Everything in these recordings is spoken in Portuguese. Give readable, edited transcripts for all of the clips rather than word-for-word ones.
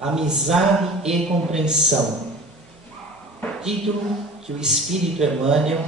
Amizade e Compreensão. Título que o Espírito Emmanuel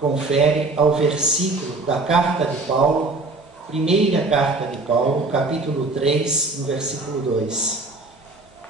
confere ao versículo da carta de Paulo, primeira carta de Paulo, capítulo 3, no versículo 2.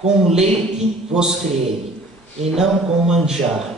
Com leite vos criei, e não com manjar,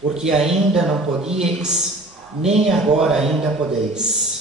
porque ainda não podíeis, nem agora ainda podeis.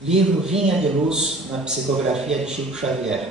Livro Vinha de Luz, na psicografia de Chico Xavier.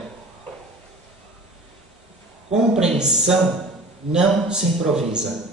Compreensão não se improvisa.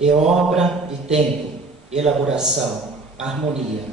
É obra de tempo, elaboração, harmonia.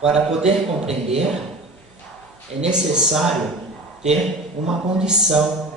Para poder compreender, é necessário ter uma condição,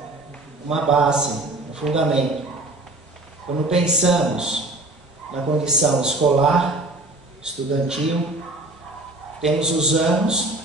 uma base, um fundamento. Quando pensamos na condição escolar, estudantil, temos os anos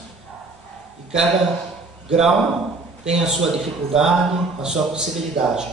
e cada grau tem a sua dificuldade, a sua possibilidade.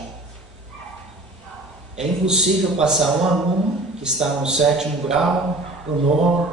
É impossível passar um aluno que está no 7º grau, no 9º,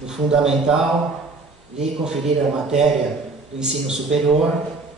no fundamental, e conferir a matéria do ensino superior,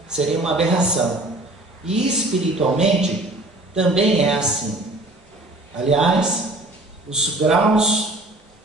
seria uma aberração. E espiritualmente também é assim. Aliás, os graus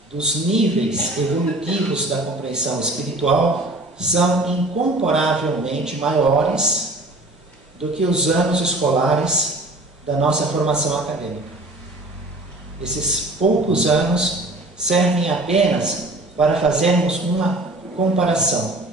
dos níveis evolutivos da compreensão espiritual são incomparavelmente maiores do que os anos escolares da nossa formação acadêmica. Esses poucos anos servem apenas para fazermos uma comparação.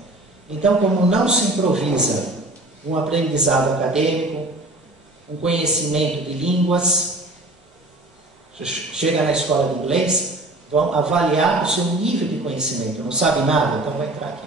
Então, como não se improvisa um aprendizado acadêmico, um conhecimento de línguas, chega na escola de inglês, vão avaliar o seu nível de conhecimento. Não sabe nada? Então vai entrar aqui.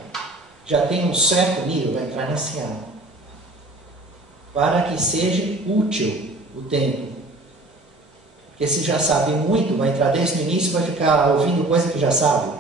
Já tem um certo nível, vai entrar nesse ano. Para que seja útil o tempo. Porque se já sabe muito, vai entrar desde o início e vai ficar ouvindo coisa que já sabe.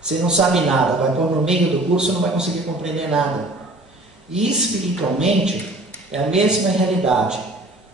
Se não sabe nada, vai pôr no meio do curso, não vai conseguir compreender nada. E espiritualmente é a mesma realidade.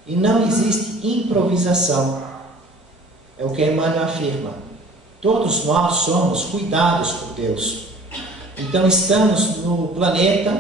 E não existe improvisação. É o que Emmanuel afirma. Todos nós somos cuidados por Deus. Então estamos no planeta,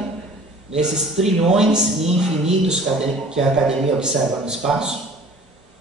nesses trilhões e infinitos que a academia observa no espaço,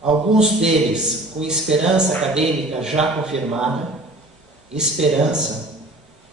alguns deles com esperança acadêmica já confirmada, esperança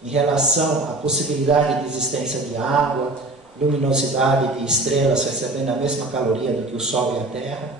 em relação à possibilidade de existência de água, luminosidade de estrelas recebendo a mesma caloria do que o Sol e a Terra.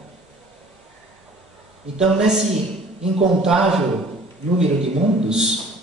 Então, nesse incontável número de mundos,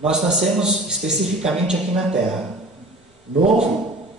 nós nascemos especificamente aqui na Terra. Novo,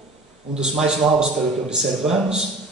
um dos mais novos pelo que observamos,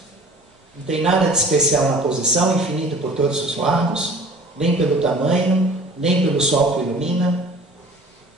não tem nada de especial na posição, infinito por todos os lados, nem pelo tamanho, nem pelo sol que ilumina,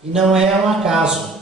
e não é um acaso.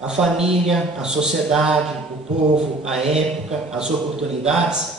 A família, a sociedade, o povo, a época, as oportunidades,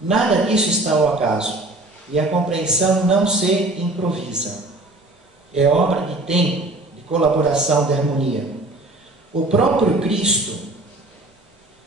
nada disso está ao acaso, e a compreensão não se improvisa. É obra de tempo, de colaboração, de harmonia. O próprio Cristo,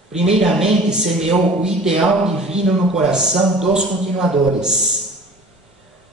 primeiramente, semeou o ideal divino no coração dos continuadores,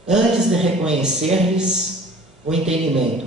antes de reconhecer-lhes o entendimento.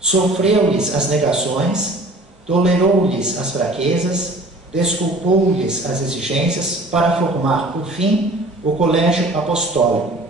Sofreu-lhes as negações, tolerou-lhes as fraquezas, desculpou-lhes as exigências, para formar, por fim, o colégio apostólico.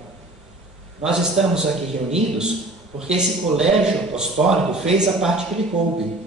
Nós estamos aqui reunidos porque esse colégio apostólico fez a parte que lhe coube.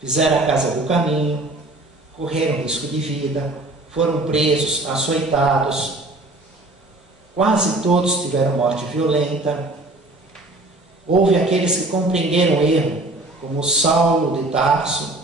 Fizeram a casa do caminho, correram risco de vida, foram presos, açoitados, quase todos tiveram morte violenta. Houve aqueles que compreenderam o erro, como Saulo de Tarso,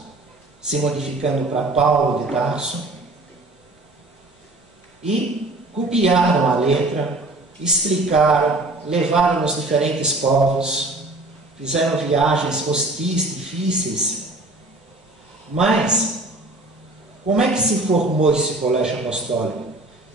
se modificando para Paulo de Tarso, e copiaram a letra, explicaram, levaram nos diferentes povos, fizeram viagens hostis, difíceis. Mas, como é que se formou esse colégio apostólico?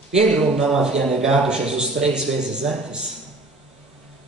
Pedro não havia negado Jesus 3 vezes antes?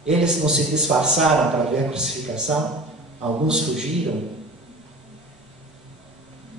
Eles não se disfarçaram para ver a crucificação? Alguns fugiram?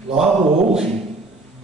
Logo houve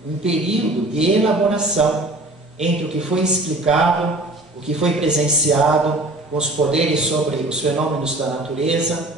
um período de elaboração entre o que foi explicado, o que foi presenciado, com os poderes sobre os fenômenos da natureza,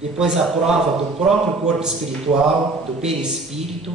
depois a prova do próprio corpo espiritual, do perispírito.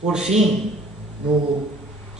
Por fim, no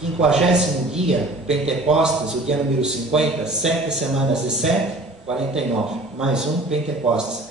50º dia, Pentecostes, o dia número 50, 7 semanas de 7, 49, mais um Pentecostes.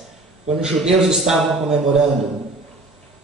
Quando os judeus estavam comemorando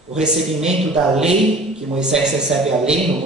o recebimento da lei, que Moisés recebe a lei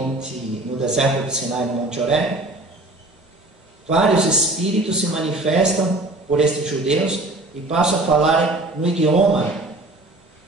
no deserto de Sinai, no Monte Horebe, vários espíritos se manifestam por estes judeus e passam a falar no idioma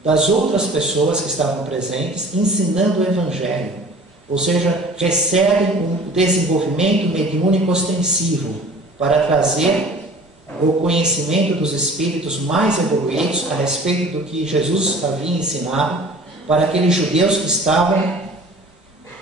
das outras pessoas que estavam presentes, ensinando o Evangelho. Ou seja, recebem um desenvolvimento mediúnico ostensivo para trazer o conhecimento dos espíritos mais evoluídos a respeito do que Jesus havia ensinado para aqueles judeus que estavam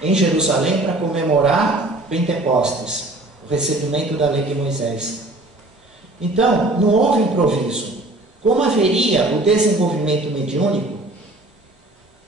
em Jerusalém para comemorar Pentecostes, o recebimento da lei de Moisés. Então, não houve improviso. Como haveria o desenvolvimento mediúnico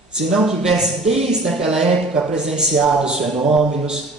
se não tivesse desde aquela época presenciado os fenômenos,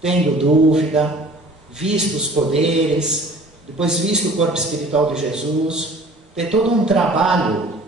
tendo dúvida, visto os poderes, depois visto o corpo espiritual de Jesus, ter todo um trabalho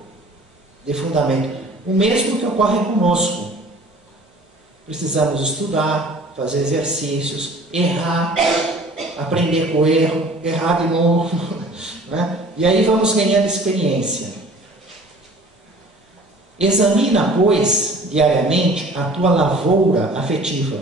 de fundamento. O mesmo que ocorre conosco. Precisamos estudar, fazer exercícios, errar, aprender com o erro, errar de novo, né? E aí vamos ganhando experiência. Examina, pois, diariamente a tua lavoura afetiva.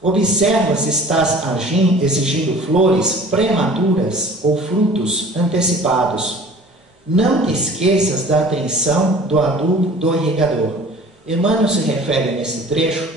Observa se estás exigindo flores prematuras ou frutos antecipados. Não te esqueças da atenção do adubo do irrigador. Emmanuel se refere nesse trecho,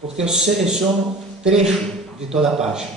porque eu seleciono trecho de toda a página.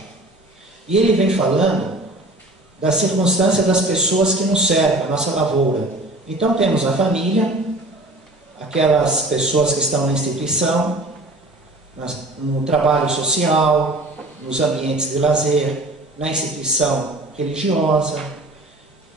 E ele vem falando da circunstância das pessoas que nos cercam, a nossa lavoura. Então temos a família, aquelas pessoas que estão na instituição, no trabalho social, nos ambientes de lazer, na instituição religiosa.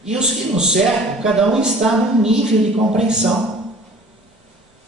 E os que nos cercam, cada um está num nível de compreensão,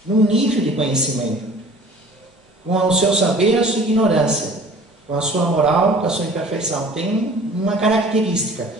num nível de conhecimento, com o seu saber, a sua ignorância, com a sua moral, com a sua imperfeição. Tem uma característica.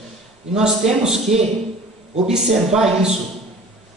E nós temos que observar isso.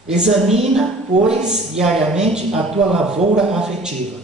Examina, pois, diariamente a tua lavoura afetiva.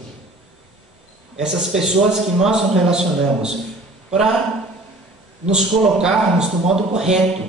Essas pessoas que nós nos relacionamos, para nos colocarmos do modo correto.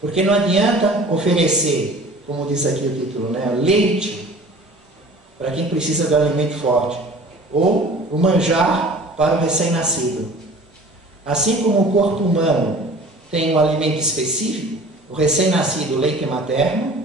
Porque não adianta oferecer, como diz aqui o título, né, leite para quem precisa de alimento forte, ou o manjar para o recém-nascido. Assim como o corpo humano tem um alimento específico, o recém-nascido, o leite materno,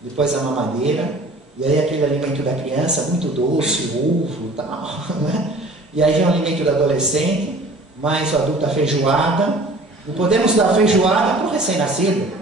depois a mamadeira, e aí aquele alimento da criança, muito doce, ovo e tal, né? E aí vem o alimento do adolescente, mais o adulto, a feijoada. Não podemos dar feijoada para o recém-nascido.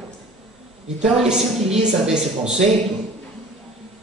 Então ele se utiliza desse conceito,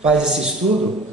faz esse estudo,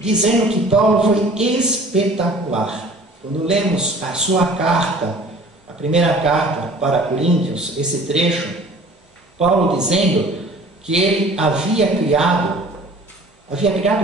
dizendo que Paulo foi espetacular. Quando lemos a sua carta, a primeira carta para Coríntios, esse trecho, Paulo dizendo que ele havia criado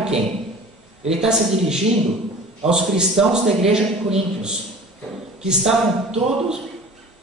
quem? Ele está se dirigindo aos cristãos da igreja de Coríntios, que estavam todos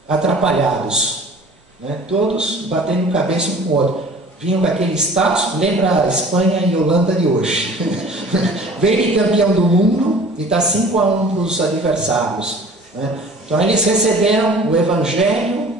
atrapalhados, né? Todos batendo cabeça um com o outro. Vinham com aquele status, lembra a Espanha e Holanda de hoje. Veio campeão do mundo e está 5-1 para os adversários, né? Então eles receberam o Evangelho,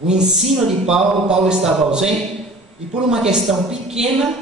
o ensino de Paulo. Paulo estava ausente, e por uma questão pequena,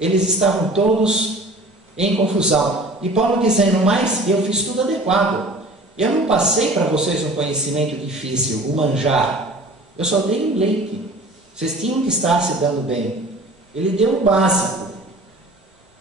eles estavam todos em confusão. E Paulo dizendo, mas eu fiz tudo adequado. Eu não passei para vocês um conhecimento difícil, o manjar. Eu só dei um leite. Vocês tinham que estar se dando bem. Ele deu o básico.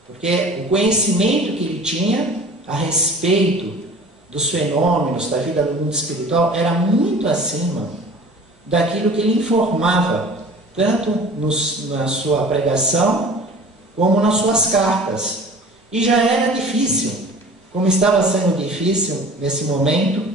Porque o conhecimento que ele tinha a respeito dos fenômenos da vida do mundo espiritual era muito acima daquilo que ele informava, tanto na sua pregação, como nas suas cartas. E já era difícil, como estava sendo difícil nesse momento,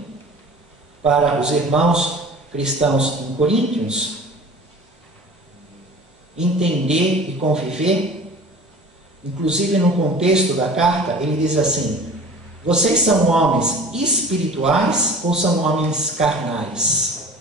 para os irmãos cristãos em Coríntios, entender e conviver. Inclusive no contexto da carta, ele diz assim, vocês são homens espirituais ou são homens carnais?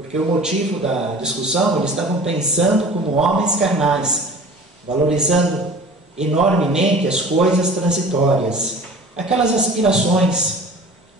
porque o motivo da discussão, eles estavam pensando como homens carnais, valorizando enormemente as coisas transitórias, aquelas aspirações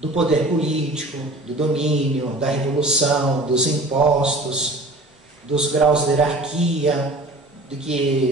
do poder político, do domínio, da revolução, dos impostos, dos graus de hierarquia,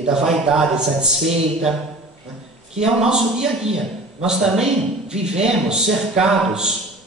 da vaidade satisfeita, né? Que é o nosso dia a dia. Nós também vivemos cercados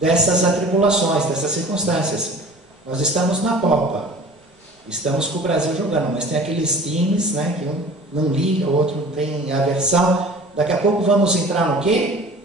dessas atribulações, dessas circunstâncias. Nós estamos na Copa, estamos com o Brasil jogando, mas tem aqueles times, né, que um não liga, o outro não tem aversão. Daqui a pouco vamos entrar no quê?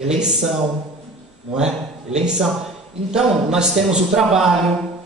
Eleição, não é? Eleição. Então, nós temos o trabalho,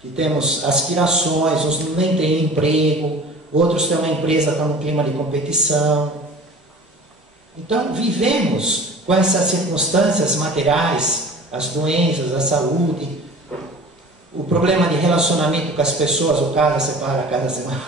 que temos aspirações, uns nem têm emprego, outros têm uma empresa, estão num clima de competição. Então, vivemos com essas circunstâncias materiais, as doenças, a saúde, o problema de relacionamento com as pessoas, o cara separa a cada semana.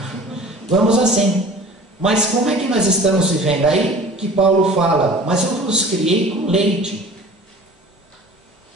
Vamos assim. Mas como é que nós estamos vivendo? Aí que Paulo fala, mas eu vos criei com leite.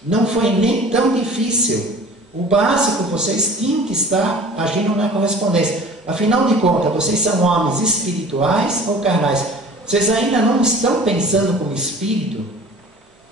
Não foi nem tão difícil. O básico, vocês tinham que estar agindo na correspondência. Afinal de contas, vocês são homens espirituais ou carnais? Vocês ainda não estão pensando como espírito?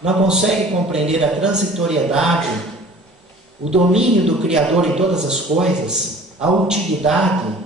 Não conseguem compreender a transitoriedade, o domínio do Criador em todas as coisas, a utilidade,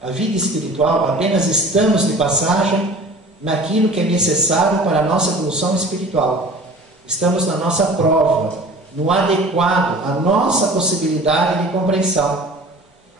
a vida espiritual? Apenas estamos de passagem naquilo que é necessário para a nossa evolução espiritual. Estamos na nossa prova, no adequado à nossa possibilidade de compreensão,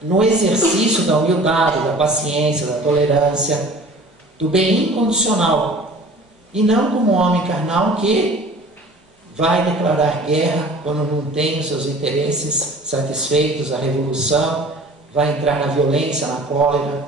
no exercício da humildade, da paciência, da tolerância, do bem incondicional, e não como um homem carnal que vai declarar guerra quando não tem os seus interesses satisfeitos, a revolução, vai entrar na violência, na cólera.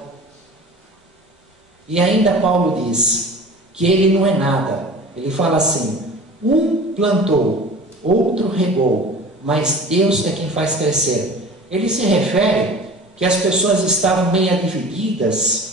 E ainda Paulo diz que ele não é nada. Ele fala assim, um plantou, outro regou, mas Deus é quem faz crescer. Ele se refere que as pessoas estavam meio divididas,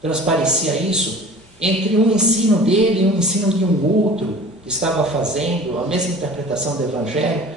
transparecia isso, entre um ensino dele e um ensino de um outro, que estava fazendo a mesma interpretação do Evangelho,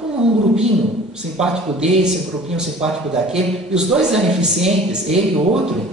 como um grupinho simpático desse, um grupinho simpático daquele, e os dois eram eficientes, ele e o outro.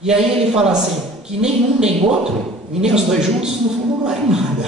E aí ele fala assim, que nem um nem outro, e nem os dois juntos, no fundo não eram nada,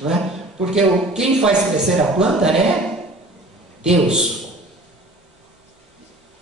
né? Porque quem faz crescer a planta é Deus.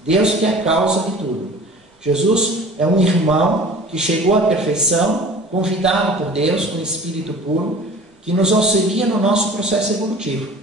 Deus que é a causa de tudo. Jesus é um irmão que chegou à perfeição, convidado por Deus, com espírito puro, que nos auxilia no nosso processo evolutivo.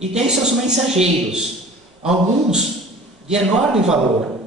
E tem seus mensageiros, alguns de enorme valor,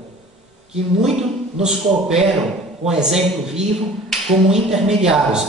que muito nos cooperam com exemplo vivo, como intermediários.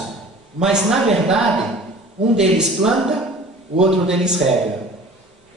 Mas, na verdade, um deles planta, o outro deles rega.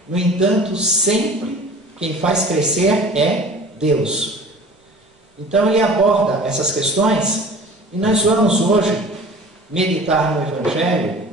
No entanto, sempre quem faz crescer é Deus. Então ele aborda essas questões e nós vamos hoje meditar no Evangelho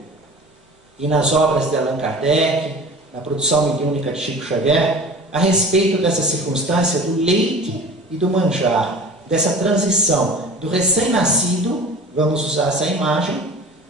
e nas obras de Allan Kardec, na produção mediúnica de Chico Xavier, a respeito dessa circunstância do leite e do manjar, dessa transição do recém-nascido, vamos usar essa imagem,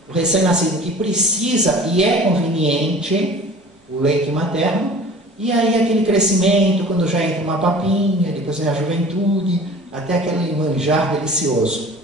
o recém-nascido que precisa e é conveniente, o leite materno, e aí aquele crescimento, quando já entra uma papinha, depois vem a juventude, até aquele manjar delicioso.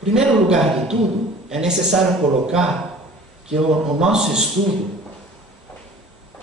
Em primeiro lugar de tudo, é necessário colocar que o nosso estudo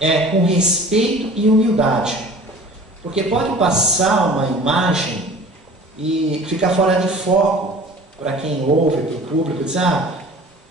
é com respeito e humildade, porque pode passar uma imagem e ficar fora de foco para quem ouve, para o público, diz,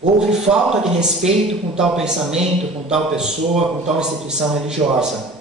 houve falta de respeito com tal pensamento, com tal pessoa, com tal instituição religiosa.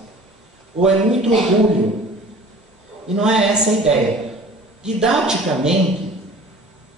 Ou é muito orgulho. E não é essa a ideia. Didaticamente,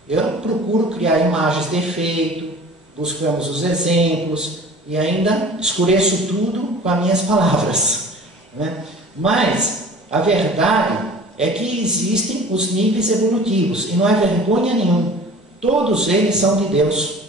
eu procuro criar imagens de efeito, buscamos os exemplos e ainda escureço tudo com as minhas palavras, né? Mas a verdade é que existem os níveis evolutivos e não é vergonha nenhuma. Todos eles são de Deus.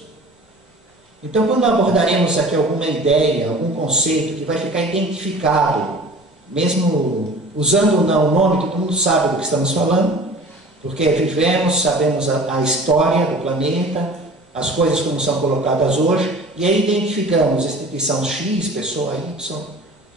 Então, quando abordaremos aqui alguma ideia, algum conceito que vai ficar identificado, mesmo usando ou não o nome, todo mundo sabe do que estamos falando, porque vivemos, sabemos a história do planeta, as coisas como são colocadas hoje, e aí identificamos instituição X, pessoa Y.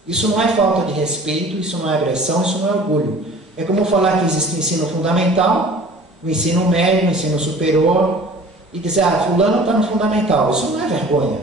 Isso não é falta de respeito, isso não é agressão, isso não é orgulho. É como falar que existe o ensino fundamental, o ensino médio, o ensino superior, e dizer, fulano está no fundamental. Isso não é vergonha.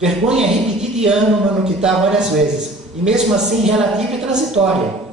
Vergonha é repetir de ano no que está várias vezes. E mesmo assim, relativa e transitória.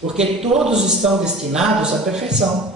Porque todos estão destinados à perfeição.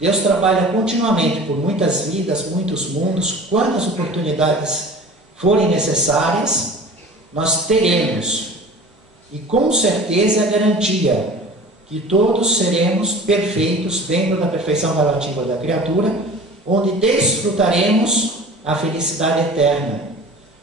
Deus trabalha continuamente por muitas vidas, muitos mundos. Quantas oportunidades forem necessárias, nós teremos. E com certeza é a garantia que todos seremos perfeitos dentro da perfeição relativa da criatura, onde desfrutaremos a felicidade eterna.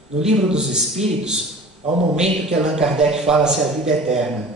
No Livro dos Espíritos, há um momento que Allan Kardec fala-se a vida eterna.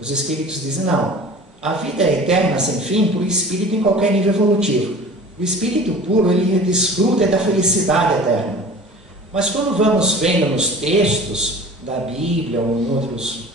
Os Espíritos dizem, não, a vida é eterna sem fim para o Espírito em qualquer nível evolutivo. O Espírito puro, ele desfruta da felicidade eterna. Mas quando vamos vendo nos textos da Bíblia ou em outros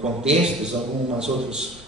contextos, algumas outras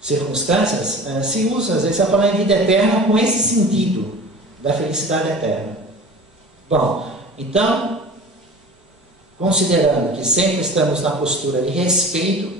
circunstâncias, se usa às vezes a falar em vida eterna com esse sentido da felicidade eterna. Bom, então, considerando que sempre estamos na postura de respeito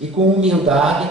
e com humildade,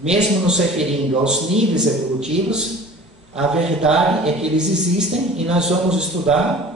mesmo nos referindo aos níveis evolutivos, a verdade é que eles existem e nós vamos estudar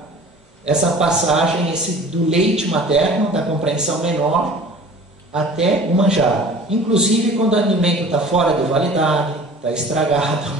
essa passagem, do leite materno, da compreensão menor, até o manjar. Inclusive quando o alimento está fora de validade, está estragado,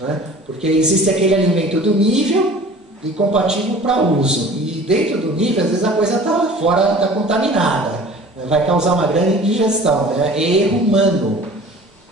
né? Porque existe aquele alimento do nível e compatível para uso. E dentro do nível, às vezes a coisa está fora, está contaminada, né? Vai causar uma grande indigestão, né? É erro humano,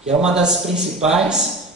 que é uma das principais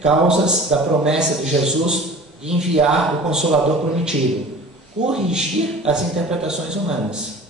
causas da promessa de Jesus de enviar o Consolador prometido. Corrigir as interpretações humanas.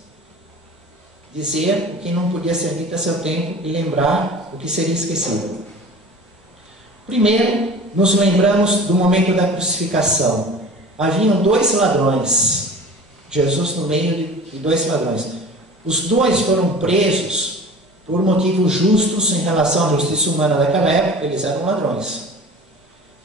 Dizer o que não podia ser dito a seu tempo e lembrar o que seria esquecido. Primeiro, nos lembramos do momento da crucificação. Haviam 2 ladrões. Jesus no meio de 2 ladrões. Os 2 foram presos por motivos justos em relação à justiça humana daquela época, eles eram ladrões.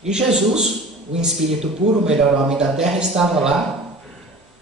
E Jesus, o Espírito puro, o melhor homem da terra, estava lá,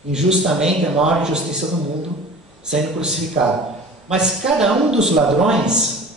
injustamente, a maior injustiça do mundo, sendo crucificado. Mas cada um dos ladrões,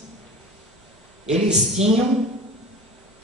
eles tinham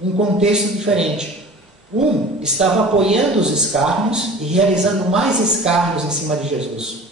um contexto diferente. Um estava apoiando os escárnios e realizando mais escárnios em cima de Jesus.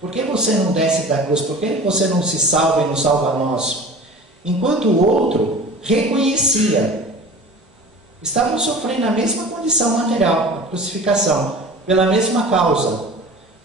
Por que você não desce da cruz? Por que você não se salva e não salva a nós? Enquanto o outro reconhecia. Estavam sofrendo a mesma condição material, a crucificação, pela mesma causa,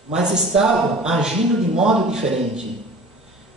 mas estavam agindo de modo diferente.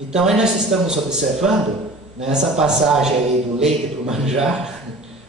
Então, aí nós estamos observando, nessa passagem aí do leite para o manjar,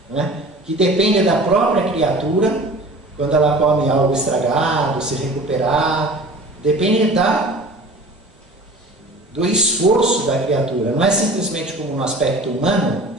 né, que depende da própria criatura, quando ela come algo estragado, se recuperar, depende do esforço da criatura. Não é simplesmente como no aspecto humano,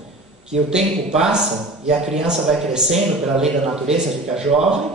que o tempo passa e a criança vai crescendo pela lei da natureza, fica jovem,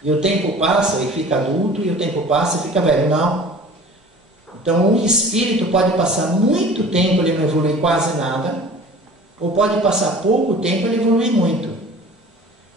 e o tempo passa e fica adulto, e o tempo passa e fica velho. Não. Então, um espírito pode passar muito tempo, ele não evolui quase nada, ou pode passar pouco tempo, ele evolui muito.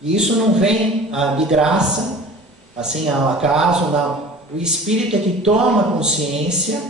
E isso não vem de graça, assim, ao acaso, não. O espírito é que toma consciência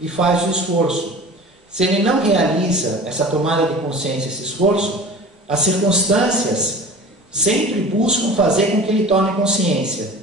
e faz o esforço. Se ele não realiza essa tomada de consciência, esse esforço, as circunstâncias sempre buscam fazer com que ele tome consciência.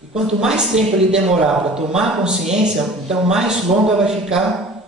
E quanto mais tempo ele demorar para tomar consciência, então mais longa vai ficar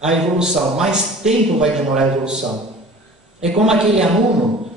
a evolução, mais tempo vai demorar a evolução. É como aquele aluno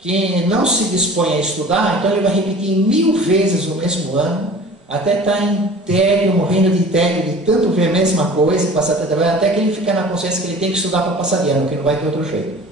que não se dispõe a estudar, então ele vai repetir 1000 vezes o mesmo ano, até estar em tédio, morrendo de tédio, de tanto ver a mesma coisa, até que ele fica na consciência que ele tem que estudar para passar de ano, que não vai ter outro jeito.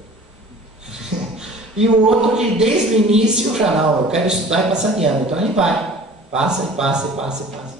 E o outro que desde o início já não, eu quero estudar e passar de ano, então ele vai, passa e passa e passa e passa.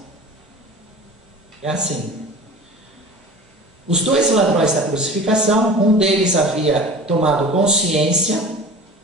É assim. Os 2 ladrões da crucificação, um deles havia tomado consciência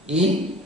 e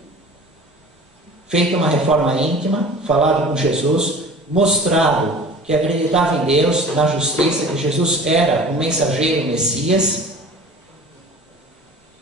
feito uma reforma íntima, falado com Jesus, mostrado que acreditava em Deus, na justiça, que Jesus era o mensageiro, o Messias.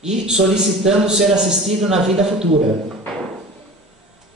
e solicitando ser assistido na vida futura.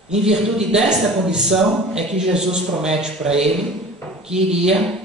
Em virtude desta condição é que Jesus promete para ele que iria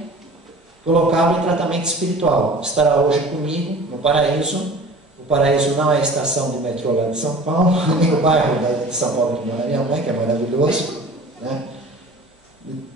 colocá-lo em tratamento espiritual. Estará hoje comigo no paraíso. O paraíso não é a estação de metrô lá de São Paulo, nem o bairro de São Paulo que mora minha mãe, que é maravilhoso, né?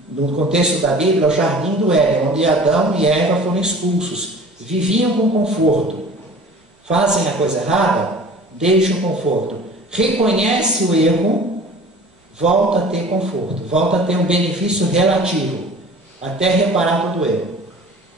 No contexto da Bíblia, é o jardim do Éden, onde Adão e Eva foram expulsos. Viviam com conforto. Fazem a coisa errada, deixam o conforto. Reconhece o erro, volta a ter conforto, volta a ter um benefício relativo, até reparar todo o erro.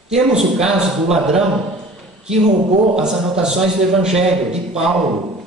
Temos o caso do ladrão que roubou as anotações do Evangelho, de Paulo.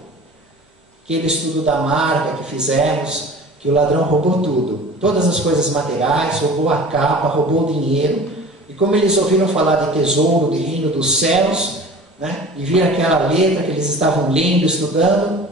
Aquele estudo da marca que fizemos, que o ladrão roubou tudo. Todas as coisas materiais, roubou a capa, roubou o dinheiro. E como eles ouviram falar de tesouro, de reino dos céus, né, e viram aquela letra que eles estavam lendo, estudando,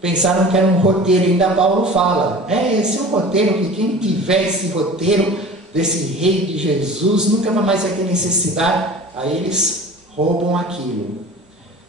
pensaram que era um roteiro. E ainda Paulo fala, esse é um roteiro que quem tiver esse roteiro desse rei de Jesus nunca mais vai ter necessidade. Aí eles roubam aquilo.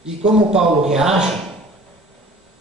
E como Paulo reage,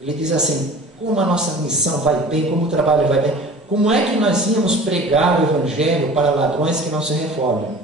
ele diz assim: como a nossa missão vai bem, como o trabalho vai bem, como é que nós íamos pregar o Evangelho para ladrões que não se reformam?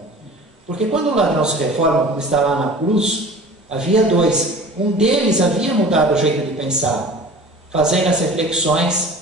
Porque quando o ladrão se reforma, como está lá na cruz, havia dois. Um deles havia mudado o jeito de pensar, fazendo as reflexões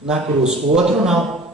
na cruz. O outro não,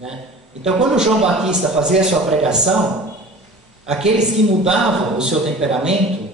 né? Então, quando João Batista fazia a sua pregação, aqueles que mudavam o seu temperamento,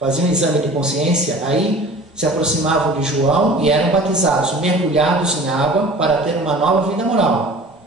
faziam um exame de consciência, aí se aproximavam de João e eram batizados, mergulhados em água para ter uma nova vida moral.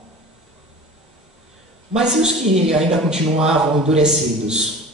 Mas e os que ainda continuavam endurecidos?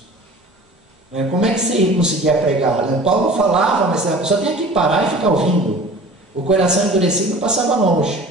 Como é que você conseguia pregar? Paulo falava, mas a pessoa tinha que parar e ficar ouvindo. O coração endurecido passava longe.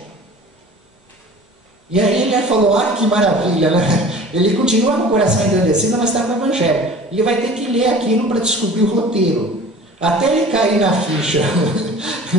E aí ele falou: que maravilha, né? Ele continua com o coração endurecido, mas está com o Evangelho. Ele vai ter que ler aquilo para descobrir o roteiro. Até ele cair na ficha,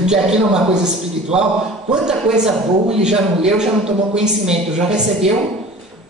que aquilo é uma coisa espiritual, quanta coisa boa ele já não leu, já não tomou conhecimento, já recebeu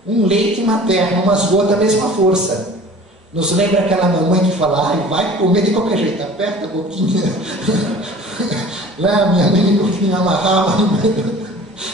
um leite materno, umas gotas da mesma força. Nos lembra aquela mamãe que fala: vai comer de qualquer jeito, aperta a boquinha. Lá minha mãe me amarrava no meio.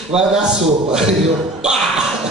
Vai dar sopa. E eu, pá!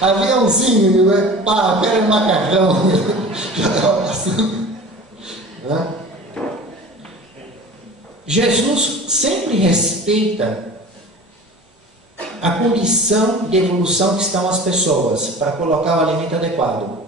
Aviãozinho, pá, quero macarrão. Já estava passando. Jesus sempre respeita a condição de evolução que estão as pessoas para colocar o alimento adequado.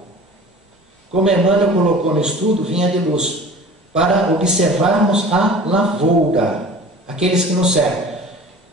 Como Emmanuel colocou no estudo, vinha de luz, para observarmos a lavoura, aqueles que nos servem.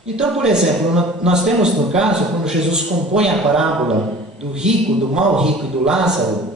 Então, por exemplo, nós temos no caso, quando Jesus compõe a parábola do rico, do mau rico e do Lázaro,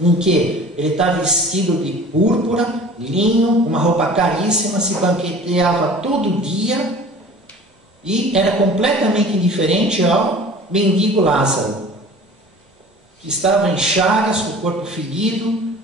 em que ele está vestido de púrpura, linho, uma roupa caríssima, se banqueteava todo dia e era completamente indiferente ao mendigo Lázaro, que estava em chagas, com o corpo ferido,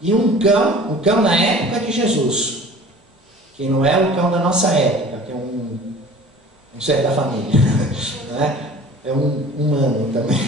e um cão na época de Jesus, que não é o cão da nossa época, que é um ser da família, né? É um humano também.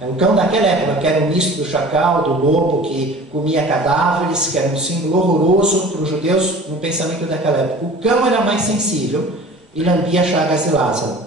É o cão daquela época, que era o misto do chacal, do lobo, que comia cadáveres, que era um símbolo horroroso para os judeus no pensamento daquela época. O cão era mais sensível e lambia chagas de Lázaro.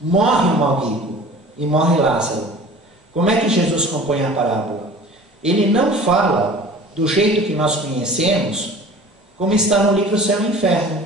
Morre o mau rico e morre Lázaro. Como é que Jesus compõe a parábola? Ele não fala do jeito que nós conhecemos, como está no livro Céu e Inferno,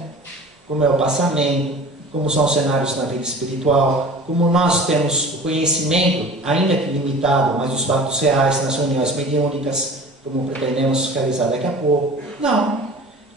como é o passamento, como são os cenários na vida espiritual, como nós temos o conhecimento, ainda que limitado, mas os fatos reais nas reuniões mediúnicas, como pretendemos realizar daqui a pouco. Não.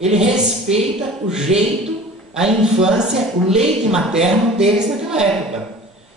Ele respeita o jeito, a infância, o leite materno deles naquela época.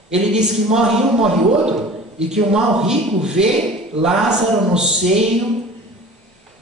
Ele diz que morre um, morre outro, e que o mau rico vê Lázaro no seio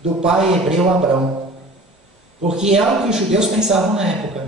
do pai hebreu Abrão. Porque é o que os judeus pensavam na época.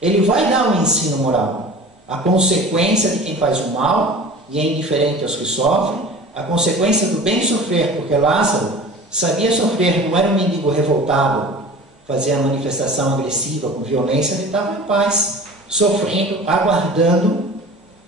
Ele vai dar um ensino moral. A consequência de quem faz o mal e é indiferente aos que sofrem, a consequência do bem sofrer, porque Lázaro sabia sofrer, não era um mendigo revoltado, fazia manifestação agressiva com violência, ele estava em paz, sofrendo, aguardando,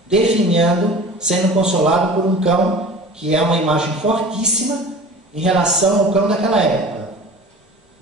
definhando, sendo consolado por um cão, que é uma imagem fortíssima em relação ao cão daquela época.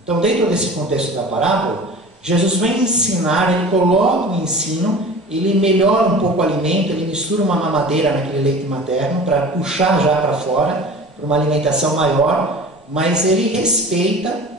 Então, dentro desse contexto da parábola, Jesus vem ensinar, ele coloca o ensino, ele melhora um pouco o alimento, ele mistura uma mamadeira naquele leite materno para puxar já para fora, para uma alimentação maior, mas ele respeita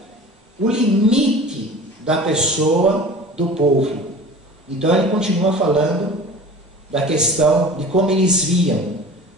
o limite da pessoa, do povo. Então ele continua falando da questão de como eles viam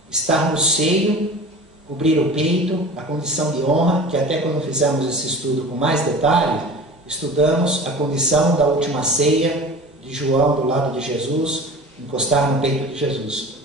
estar no seio, cobrir o peito, a condição de honra, que até quando fizemos esse estudo com mais detalhe, estudamos a condição da última ceia de João do lado de Jesus, encostar no peito de Jesus.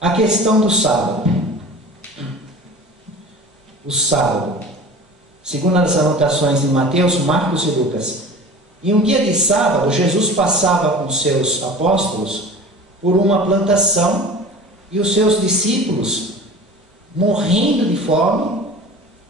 A questão do sábado. O sábado, segundo as anotações de Mateus, Marcos e Lucas. Em um dia de sábado, Jesus passava com seus apóstolos por uma plantação e os seus discípulos, morrendo de fome,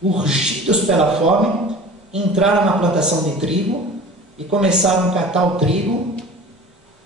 urgidos pela fome, entraram na plantação de trigo e começaram a catar o trigo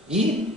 e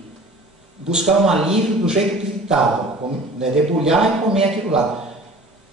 buscar um alívio do jeito que estava, debulhar e comer aquilo lá.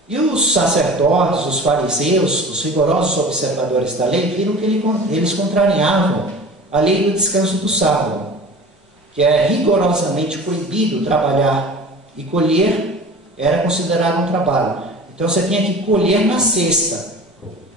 E os sacerdotes, os fariseus, os rigorosos observadores da lei, viram que eles contrariavam a lei do descanso do sábado, que é rigorosamente proibido trabalhar e colher, era considerado um trabalho. Então você tinha que colher na sexta,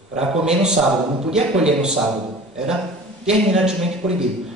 para comer no sábado. Não podia colher no sábado, era terminantemente proibido.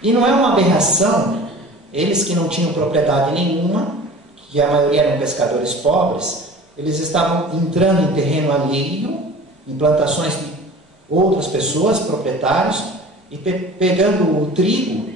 E não é uma aberração, eles que não tinham propriedade nenhuma, que a maioria eram pescadores pobres, eles estavam entrando em terreno alheio, em plantações de outras pessoas, proprietários, e pegando o trigo,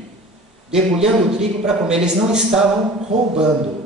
debulhando o trigo para comer. Eles não estavam roubando,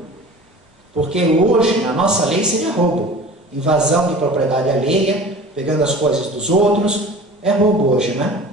porque hoje, na nossa lei, seria roubo. Invasão de propriedade alheia, pegando as coisas dos outros, é roubo hoje, né?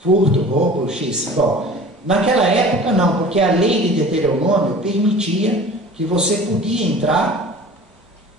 Furto, roubo, X. Bom, naquela época não, porque a lei de Deuteronômio permitia que você podia entrar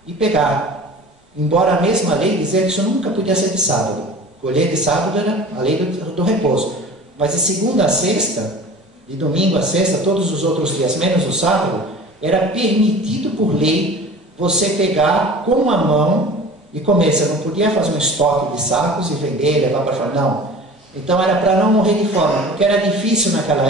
e pegar. Embora a mesma lei dizia que isso nunca podia ser de sábado. Colher de sábado era a lei do repouso. Mas de segunda a sexta, de domingo a sexta, todos os outros dias, menos o sábado, era permitido por lei você pegar com a mão e comer. Você não podia fazer um estoque de sacos e vender, levar para fora. Não. Então era para não morrer de fome, porque era difícil naquela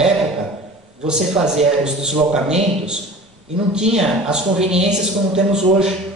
época você fazer os deslocamentos e não tinha as conveniências como temos hoje.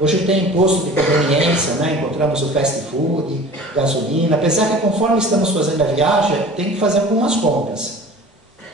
Hoje tem imposto de conveniência, né? Encontramos o fast food, gasolina, apesar que conforme estamos fazendo a viagem, tem que fazer algumas compras.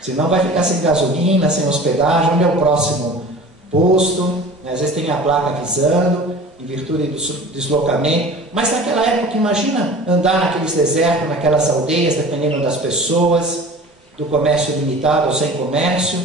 Senão vai ficar sem gasolina, sem hospedagem, onde é o próximo posto, né? Às vezes tem a placa avisando, em virtude do deslocamento. Mas naquela época, imagina andar naqueles desertos, naquelas aldeias, dependendo das pessoas, do comércio limitado ou sem comércio.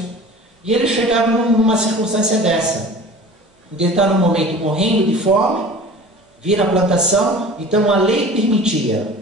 E eles chegaram numa circunstância dessa. Ele está num momento morrendo de fome, vira a plantação, então a lei permitia.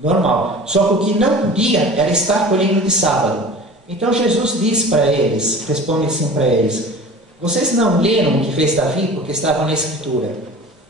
Normal. Só que o que não podia era estar colhendo de sábado. Então Jesus diz para eles, responde assim para eles: vocês não leram o que fez Davi porque estava na Escritura?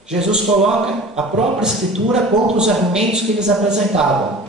Jesus coloca a própria Escritura contra os argumentos que eles apresentavam,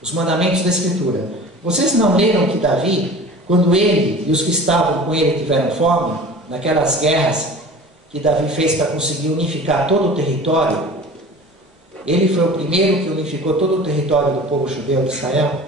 os mandamentos da Escritura. Vocês não leram que Davi, quando ele e os que estavam com ele tiveram fome, naquelas guerras que Davi fez para conseguir unificar todo o território, ele foi o primeiro que unificou todo o território do povo judeu de Israel.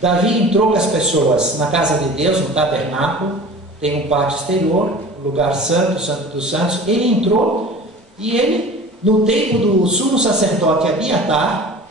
Davi entrou com as pessoas na casa de Deus, no tabernáculo, tem um pátio exterior, lugar santo, santo dos santos. Ele entrou e ele, no tempo do sumo sacerdote Abiatar,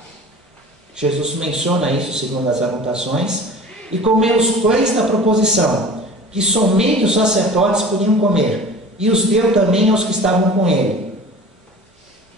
Jesus menciona isso segundo as anotações, e comeu os pães da proposição, que somente os sacerdotes podiam comer, e os deu também aos que estavam com ele.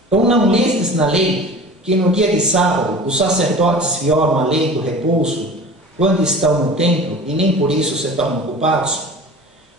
Ou não lestes na lei que no dia de sábado os sacerdotes violam a lei do repouso quando estão no templo e nem por isso se tornam culpados?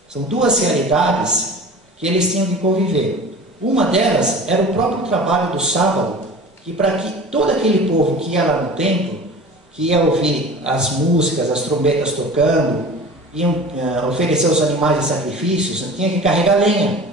São duas realidades que eles tinham de conviver. Uma delas era o próprio trabalho do sábado, que para que todo aquele povo que ia lá no templo, que ia ouvir as músicas, as trombetas tocando, iam oferecer os animais de sacrifícios, tinha que carregar lenha,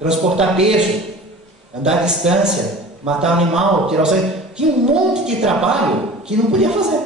transportar peso, andar à distância, matar o animal, tirar o sangue. Tinha um monte de trabalho que não podia fazer,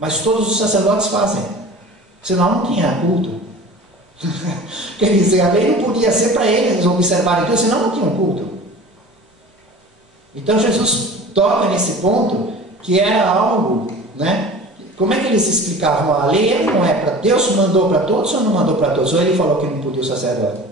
mas todos os sacerdotes fazem, senão não tinha culto. Quer dizer, a lei não podia ser para eles observarem Deus, senão não tinham culto. Então Jesus toca nesse ponto que era algo, né? Como é que eles explicavam? A lei não é para Deus, mandou para todos ou não mandou para todos? Ou ele falou que não podia o sacerdote?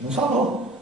Não falou.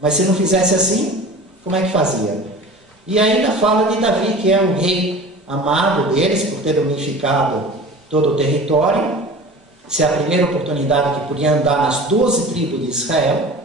Mas se não fizesse assim, como é que fazia? E ainda fala de Davi, que é o rei amado deles, por ter unificado todo o território. Se é a primeira oportunidade que podia andar nas 12 tribos de Israel,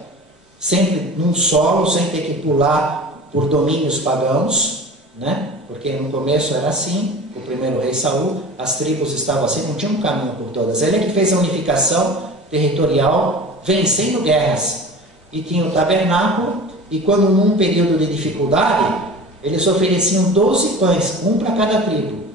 sempre num solo, sem ter que pular por domínios pagãos, né? Porque no começo era assim, o primeiro rei Saul, as tribos estavam assim, não tinha um caminho por todas. Ele é que fez a unificação territorial, vencendo guerras. E tinha o tabernáculo, e quando num período de dificuldade, eles ofereciam 12 pães, um para cada tribo.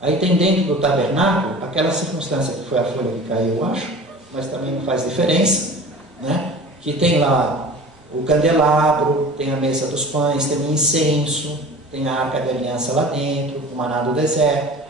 Aí tem dentro do tabernáculo, aquela circunstância que foi a folha que caiu, eu acho, mas também não faz diferença, né? Que tem lá o candelabro, tem a mesa dos pães, tem o incenso, tem a arca da aliança lá dentro, o maná do deserto,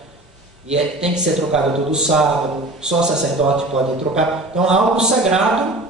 e tem que ser trocado todo sábado, só o sacerdote pode trocar. Então, algo sagrado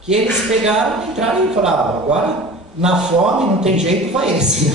que eles pegaram, entraram e falaram: agora, na fome, não tem jeito, vai esse.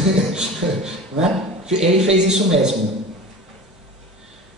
Né? Ele fez isso mesmo.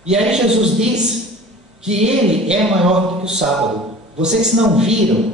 E aí Jesus diz que ele é maior do que o sábado. Vocês não viram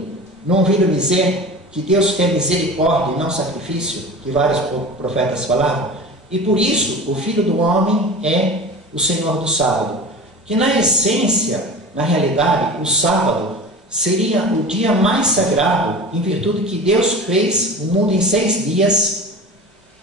dizer que Deus quer misericórdia e não sacrifício, que vários profetas falavam? E por isso o Filho do Homem é o Senhor do sábado. Que na essência, na realidade, o sábado seria o dia mais sagrado, em virtude que Deus fez o mundo em 6 dias,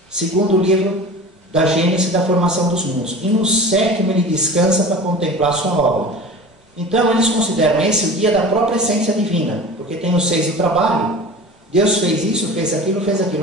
segundo o livro da Gênesis, da formação dos mundos. E no 7º ele descansa para contemplar sua obra. Então eles consideram esse o dia da própria essência divina, porque tem os 6 do trabalho. Deus fez isso, fez aquilo.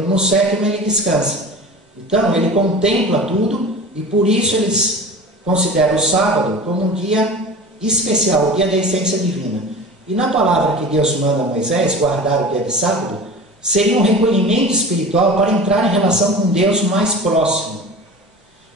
No 7º ele descansa. Então ele contempla tudo, e por isso eles consideram o sábado como um dia especial, o dia da essência divina. E na palavra que Deus manda a Moisés, guardar o dia de sábado, seria um recolhimento espiritual para entrar em relação com Deus mais próximo,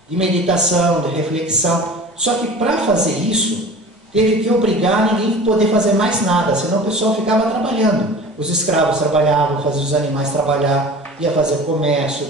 de meditação, de reflexão. Só que para fazer isso, teve que obrigar ninguém a poder fazer mais nada, senão o pessoal ficava trabalhando. Os escravos trabalhavam, faziam os animais trabalhar, ia fazer comércio,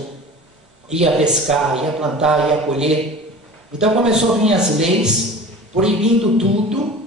ia pescar, ia plantar, ia colher. Então começou a vir as leis, proibindo tudo.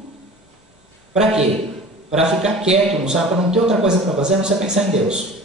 Para quê? Para ficar quieto, não sabe? Para não ter outra coisa para fazer, não você pensar em Deus.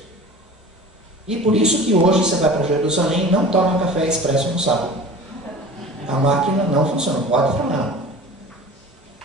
E por isso que hoje você vai para Jerusalém e não toma café expresso no sábado. A máquina não funciona, pode falar.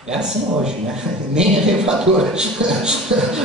É assim hoje, né? Nem elevador.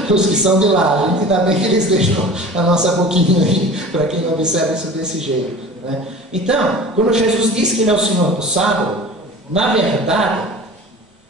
Os que são de lá, a gente ainda bem que eles deixam a nossa boquinha aí, para quem não observa isso desse jeito, né? Então, quando Jesus diz que ele é o Senhor do sábado, na verdade,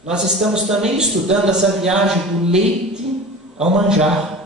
nós estamos também estudando essa viagem do leite ao manjar.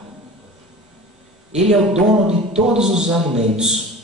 Ele é o dono de todos os alimentos.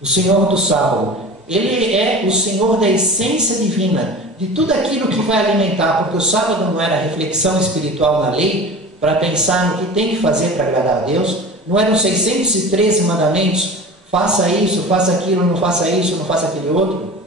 O Senhor do sábado. Ele é o Senhor da essência divina, de tudo aquilo que vai alimentar, porque o sábado não era reflexão espiritual na lei, para pensar no que tem que fazer para agradar a Deus. Não eram 613 mandamentos, faça isso, faça aquilo, não faça isso, não faça aquele outro.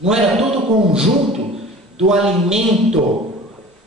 Não era tudo conjunto do alimento,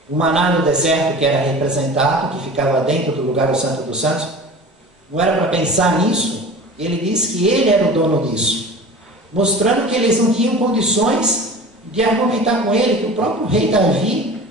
o maná no deserto que era representado, que ficava dentro do lugar do Santo dos Santos. Não era para pensar nisso. Ele diz que ele era o dono disso, mostrando que eles não tinham condições de argumentar com ele, que o próprio rei Davi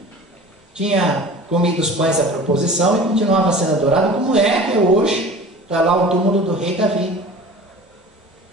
tinha comido os pães da proposição e continuava sendo adorado, como é até hoje. Está lá o túmulo do rei Davi,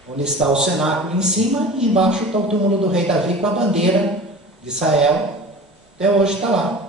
onde está o cenáculo em cima, e embaixo está o túmulo do rei Davi com a bandeira de Israel. Até hoje está lá,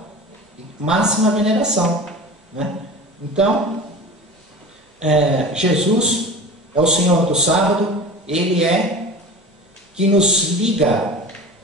máxima veneração, né? Então, Jesus é o Senhor do sábado. Ele é que nos liga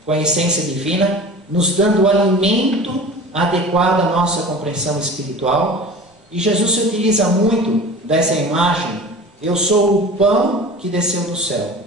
com a essência divina, nos dando o alimento adequado à nossa compreensão espiritual. E Jesus se utiliza muito dessa imagem: eu sou o pão que desceu do céu.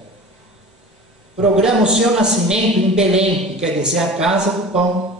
Programa o seu nascimento em Belém, que quer dizer a casa do pão,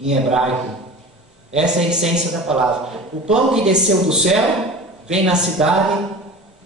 em hebraico. Essa é a essência da palavra. O pão que desceu do céu vem na cidade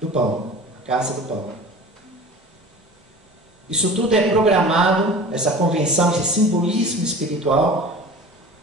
do pão, a casa do pão. Isso tudo é programado, essa convenção, esse simbolismo espiritual,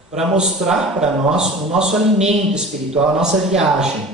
para mostrar para nós o nosso alimento espiritual, a nossa viagem,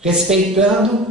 respeitando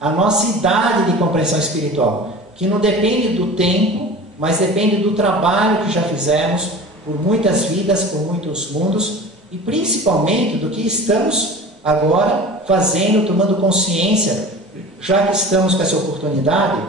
a nossa idade de compreensão espiritual, que não depende do tempo, mas depende do trabalho que já fizemos por muitas vidas, por muitos mundos, e principalmente do que estamos agora fazendo, tomando consciência, já que estamos com essa oportunidade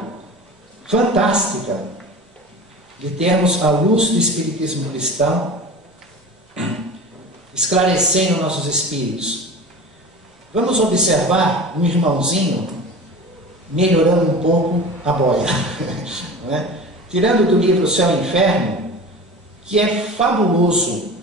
fantástica de termos a luz do Espiritismo cristão esclarecendo nossos espíritos. Vamos observar um irmãozinho melhorando um pouco a boia, não é? Tirando do livro Céu e Inferno, que é fabuloso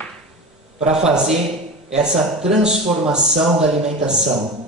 para fazer essa transformação da alimentação,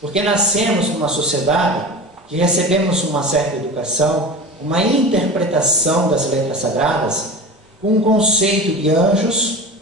porque nascemos numa sociedade que recebemos uma certa educação, uma interpretação das letras sagradas, com um conceito de anjos,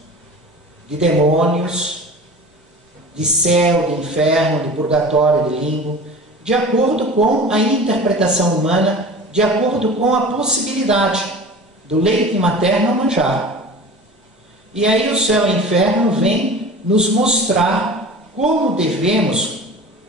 de demônios, de céu, de inferno, de purgatório, de limbo, de acordo com a interpretação humana, de acordo com a possibilidade do leite materno ao manjar. E aí o céu e o inferno vem nos mostrar como devemos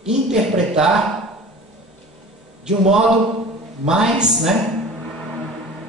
interpretar de um modo mais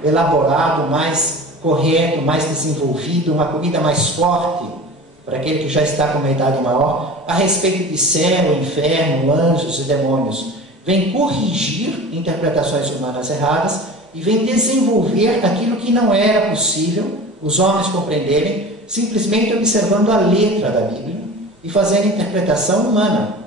elaborado, mais correto, mais desenvolvido, uma comida mais forte para aquele que já está com uma idade maior, a respeito de céu, inferno, anjos e demônios. Vem corrigir interpretações humanas erradas e vem desenvolver aquilo que não era possível os homens compreenderem, simplesmente observando a letra da Bíblia e fazendo interpretação humana.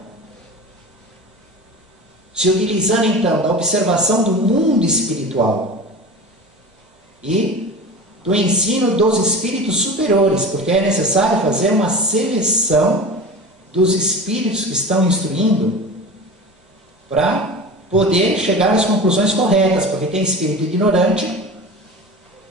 Se utilizando então da observação do mundo espiritual e do ensino dos espíritos superiores, porque é necessário fazer uma seleção dos espíritos que estão instruindo para poder chegar às conclusões corretas, porque tem espírito ignorante,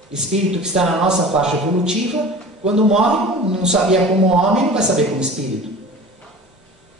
espírito que está na nossa faixa evolutiva, quando morre não sabia como homem, não vai saber como espírito.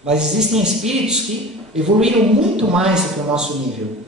Mas existem espíritos que evoluíram muito mais do que o nosso nível,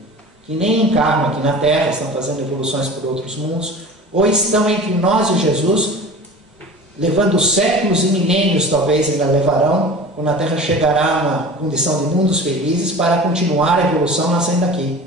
que nem encarnam aqui na Terra, estão fazendo evoluções por outros mundos, ou estão entre nós e Jesus, levando séculos e milênios, talvez ainda levarão, quando a Terra chegará na condição de mundos felizes, para continuar a evolução nascendo aqui.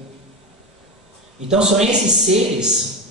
Então são esses seres,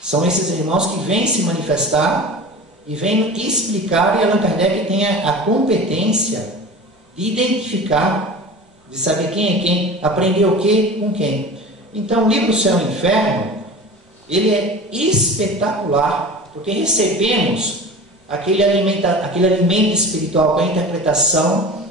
são esses irmãos que vêm se manifestar e vêm explicar, e Allan Kardec tem a competência de identificar, de saber quem é quem, aprender o que com quem. Então o livro Céu e Inferno, ele é espetacular, porque recebemos aquele alimento espiritual com a interpretação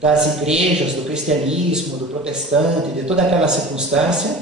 das igrejas, do cristianismo, do protestante, de toda aquela circunstância,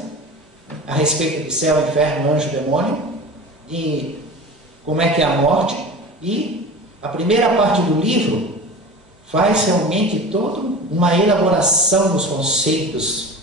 a respeito de céu, inferno, anjo, demônio, e como é que é a morte. E a primeira parte do livro faz realmente toda uma elaboração dos conceitos.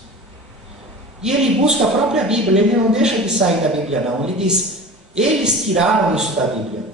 E ele busca a própria Bíblia, ele não deixa de sair da Bíblia não, ele diz, eles tiraram isso da Bíblia.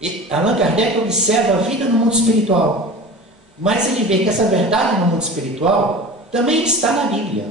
E Allan Kardec observa a vida no mundo espiritual, mas ele vê que essa verdade no mundo espiritual também está na Bíblia.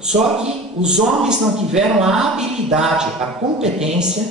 Só que os homens não tiveram a habilidade, a competência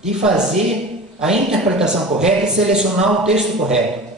de fazer a interpretação correta e selecionar o texto correto.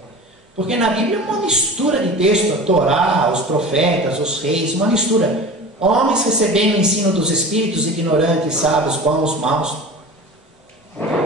Porque na Bíblia é uma mistura de texto, a Torá, os profetas, os reis, uma mistura. Homens recebendo o ensino dos espíritos ignorantes, sábios, bons, maus.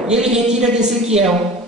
E ele retira de Ezequiel.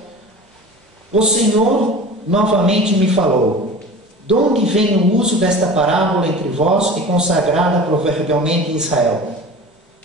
O Senhor novamente me falou, de onde vem o uso desta parábola entre vós e consagrada proverbialmente em Israel?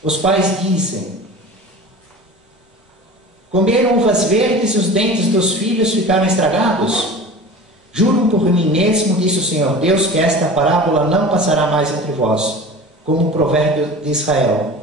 Os pais dizem, comeram uvas verdes e os dentes dos filhos ficaram estragados? Juro por mim mesmo, disse o Senhor Deus, que esta parábola não passará mais entre vós, como o provérbio de Israel.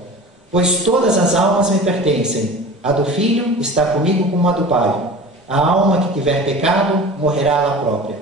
Pois todas as almas me pertencem. A do filho está comigo como a do pai. A alma que tiver pecado, morrerá ela própria.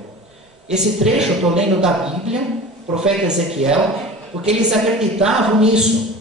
Esse trecho eu estou lendo da Bíblia, profeta Ezequiel, porque eles acreditavam nisso.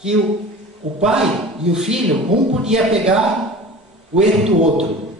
Que o pai e o filho, um podia pegar o erro do outro.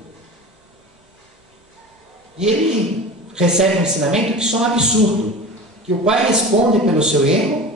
E ele recebe um ensinamento que isso é um absurdo, que o pai responde pelo seu erro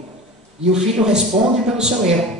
e o filho responde pelo seu erro.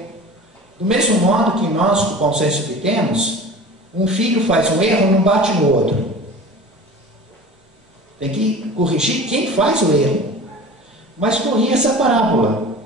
Do mesmo modo que nós, com o bom senso que temos, um filho faz um erro, não bate no outro. Tem que corrigir quem faz o erro. Mas corria essa parábola,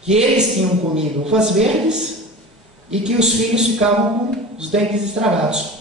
que eles tinham comido uvas verdes e que os filhos ficavam com os dentes estragados.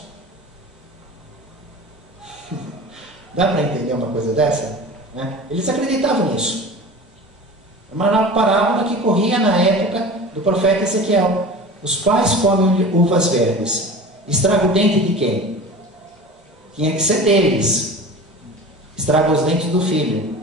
Dá para entender uma coisa dessa? Né? Eles acreditavam nisso. É uma parábola que corria na época do profeta Ezequiel. Os pais comem uvas verdes. Estraga o dente de quem? Tinha que ser deles. Estraga os dentes do filho.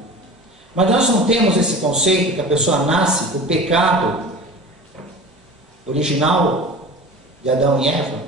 Mas nós não temos esse conceito que a pessoa nasce com o pecado original de Adão e Eva.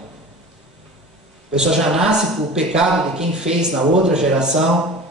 A pessoa já nasce com o pecado de quem fez na outra geração.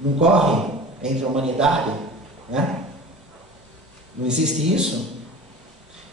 Não corre entre a humanidade, né? Não existe isso.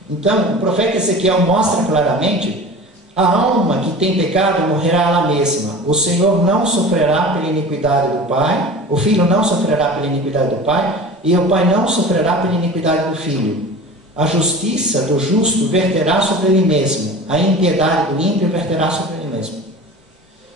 Então, o profeta Ezequiel mostra claramente: a alma que tem pecado morrerá ela mesma. O Senhor não sofrerá pela iniquidade do pai, o filho não sofrerá pela iniquidade do pai, e o pai não sofrerá pela iniquidade do filho. A justiça do justo verterá sobre ele mesmo, a impiedade do ímpio verterá sobre ele mesmo.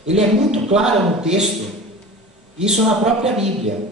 Ele é muito claro no texto, isso na própria Bíblia.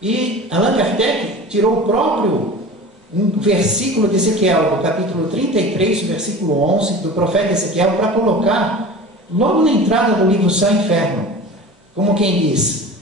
E Allan Kardec tirou o próprio um versículo de Ezequiel, do capítulo 33, versículo 11, do profeta Ezequiel, para colocar logo na entrada do livro Céu e Inferno, como quem diz: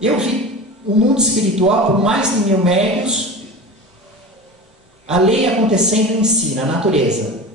eu vi o mundo espiritual por mais de 1000 médios, a lei acontecendo em si, na natureza.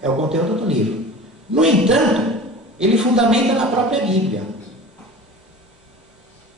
É o conteúdo do livro. No entanto, ele fundamenta na própria Bíblia.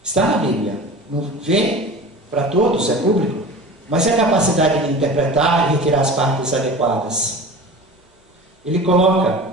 Está na Bíblia. Não vê para todos, é público. Mas é a capacidade de interpretar e retirar as partes adequadas. Ele coloca: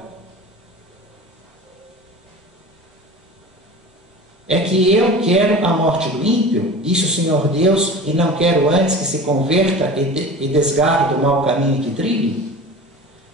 é que eu quero a morte do ímpio, disse o Senhor Deus, e não quero antes que se converta e desgarre do mau caminho que trilhe.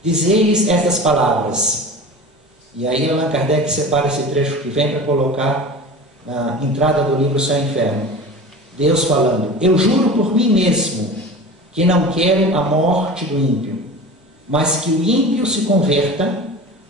Diz-lhes estas palavras. E aí Allan Kardec separa esse trecho que vem para colocar na entrada do livro Céu e Inferno. Deus falando: eu juro por mim mesmo que não quero a morte do ímpio, mas que o ímpio se converta,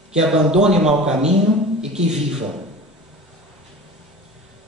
que abandone o mau caminho e que viva.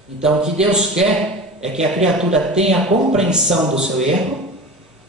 Então, o que Deus quer é que a criatura tenha a compreensão do seu erro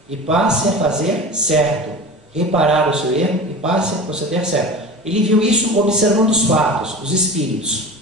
e passe a fazer certo, reparar o seu erro e passe a proceder certo. Ele viu isso observando os fatos, os espíritos,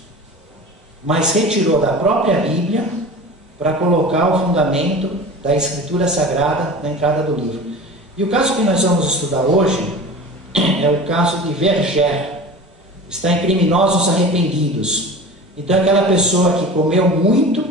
mas retirou da própria Bíblia para colocar o fundamento da Escritura Sagrada na entrada do livro. E o caso que nós vamos estudar hoje é o caso de Verger. Está em Criminosos Arrependidos. Então, aquela pessoa que comeu muito,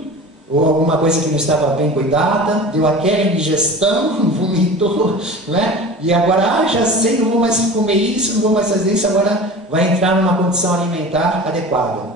ou alguma coisa que não estava bem cuidada, deu aquela indigestão, vomitou, né? E agora, já sei, não vou mais comer isso, não vou mais fazer isso, agora vai entrar numa condição alimentar adequada.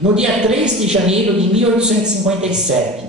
No dia 3 de janeiro de 1857,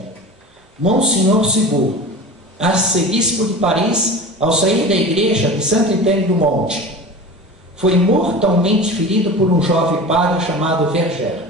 Monsenhor Cibour, arcebispo de Paris, ao sair da igreja de Saint-Étienne-du-Mont, foi mortalmente ferido por um jovem padre chamado Verger.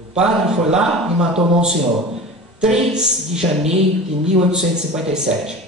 O padre foi lá e matou Monsenhor. 3 de janeiro de 1857.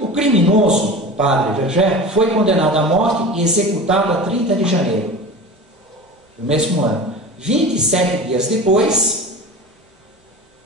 O criminoso, o padre Verger, foi condenado à morte e executado a 30 de janeiro do mesmo ano. 27 dias depois,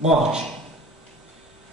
morte.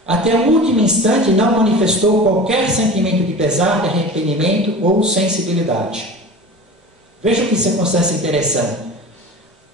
Até o último instante não manifestou qualquer sentimento de pesar, de arrependimento ou sensibilidade. Veja que circunstância interessante.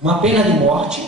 Uma pena de morte,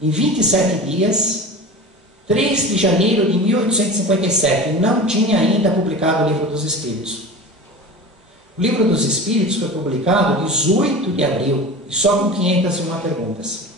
em 27 dias, 3 de janeiro de 1857, não tinha ainda publicado o Livro dos Espíritos. O Livro dos Espíritos foi publicado 18 de abril, e só com 501 perguntas.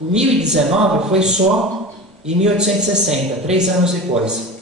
O 1019 foi só em 1860, 3 anos depois.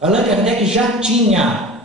Allan Kardec já tinha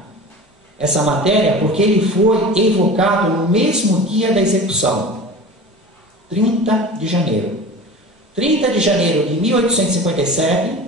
essa matéria porque ele foi evocado no mesmo dia da execução, 30 de janeiro. 30 de janeiro de 1857,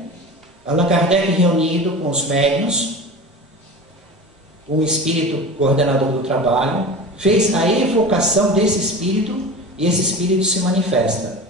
Allan Kardec, reunido com os médiuns, com o espírito coordenador do trabalho, fez a evocação desse espírito e esse espírito se manifesta.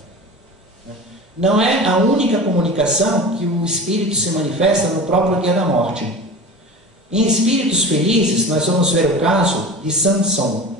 Não é a única comunicação que o espírito se manifesta no próprio dia da morte. Em Espíritos Felizes, nós vamos ver o caso de Sansão.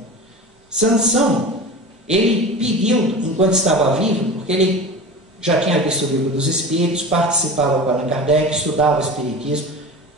Sansão, ele pediu, enquanto estava vivo, porque ele já tinha visto o Livro dos Espíritos, participava com Allan Kardec, estudava o Espiritismo,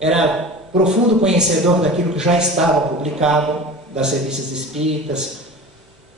era profundo conhecedor daquilo que já estava publicado, das revistas espíritas,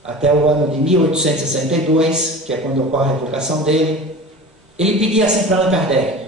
até o ano de 1862, que é quando ocorre a evocação dele. Ele pedia assim para Allan Kardec: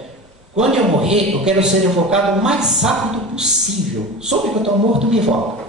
quando eu morrer, eu quero ser evocado o mais rápido possível. Soube que eu estou morto, me evoca.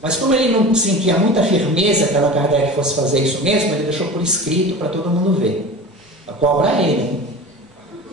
Mas como ele não sentia muita firmeza que Allan Kardec fosse fazer isso mesmo, ele deixou por escrito para todo mundo ver. A cobra é ele, hein?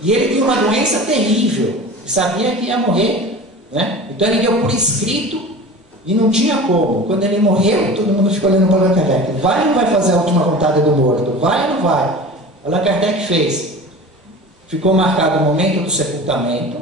E ele tinha uma doença terrível, sabia que ia morrer, né? Então ele deu por escrito e não tinha como. Quando ele morreu, todo mundo ficou olhando para Allan Kardec: vai ou não vai fazer a última vontade do morto? Vai ou não vai? Allan Kardec fez. Ficou marcado o momento do sepultamento,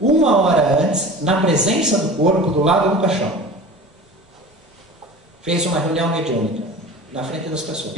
1 hora antes, na presença do corpo, do lado do caixão. Fez uma reunião mediúnica na frente das pessoas.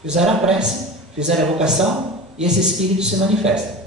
Fizeram a prece, fizeram a evocação e esse espírito se manifesta.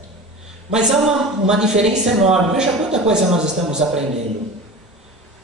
Mas há uma diferença enorme. Veja quanta coisa nós estamos aprendendo.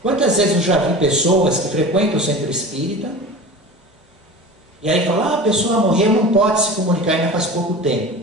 Quantas vezes eu já vi pessoas que frequentam o centro espírita e aí falam: a pessoa morreu, não pode se comunicar, ainda faz pouco tempo.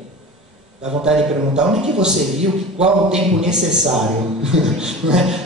Dá vontade de perguntar: onde é que você viu qual o tempo necessário?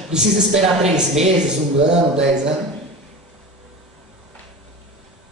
Precisa esperar 3 meses, 1 ano, 10 anos?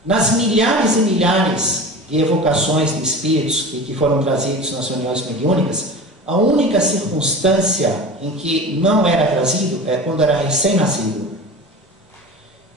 Nas milhares e milhares de evocações de espíritos que foram trazidos nas reuniões mediúnicas, a única circunstância em que não era trazido é quando era recém-nascido.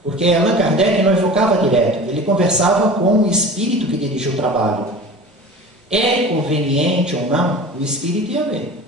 Porque Allan Kardec não evocava direto, ele conversava com o espírito que dirigia o trabalho. É conveniente ou não, o espírito ia ver.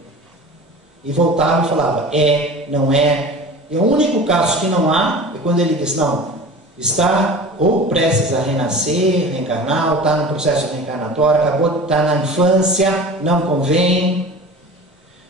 E voltava e falava: é, não é. E o único caso que não há é quando ele diz: não, está ou prestes a renascer, reencarnar, ou está no processo reencarnatório, acabou de estar na infância, não convém.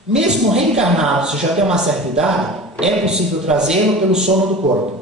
Mesmo reencarnado, se já tem uma certa idade, é possível trazê-lo pelo sono do corpo.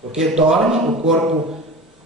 Porque dorme, o corpo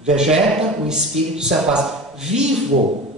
vegeta, o espírito se afasta. Vivo,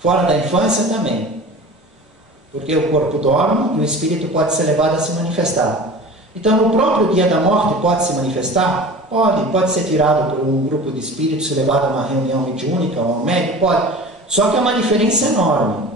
fora da infância também. Porque o corpo dorme e o espírito pode ser levado a se manifestar. Então, no próprio dia da morte, pode se manifestar? Pode ser tirado por um grupo de espíritos, levado a uma reunião mediúnica ou a um médico? Pode. Só que há uma diferença enorme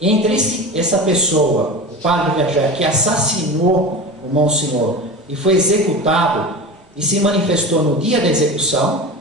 entre essa pessoa, o padre Verger, que assassinou o Monsenhor e foi executado e se manifestou no dia da execução,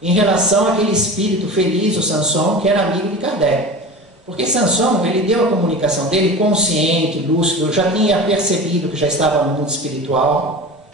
em relação àquele espírito feliz, o Sansão, que era amigo de Kardec. Porque Sansão, ele deu a comunicação dele consciente, lúcido, já tinha percebido que já estava no mundo espiritual,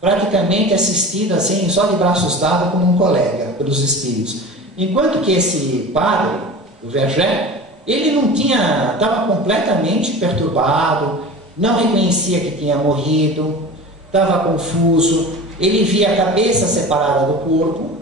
praticamente assistido assim, só de braços dados como um colega pelos espíritos. Enquanto que esse padre, o Verger, ele não tinha, estava completamente perturbado, não reconhecia que tinha morrido, estava confuso, ele via a cabeça separada do corpo,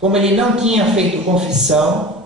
como ele não tinha feito confissão,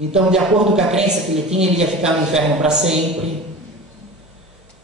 então, de acordo com a crença que ele tinha, ele ia ficar no inferno para sempre.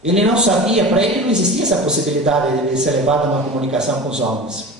Ele não sabia, para ele não existia essa possibilidade de ser levado a uma comunicação com os homens.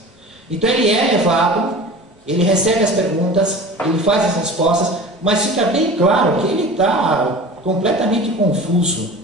Então ele é levado, ele recebe as perguntas, ele faz as respostas, mas fica bem claro que ele está completamente confuso,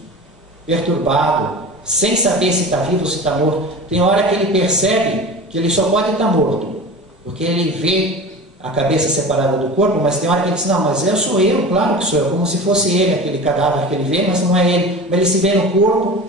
perturbado, sem saber se está vivo ou se está morto. Tem hora que ele percebe que ele só pode estar morto, porque ele vê a cabeça separada do corpo, mas tem hora que ele diz: não, mas eu sou eu, claro que sou eu, como se fosse ele, aquele cadáver que ele vê, mas não é ele. Mas ele se vê no corpo,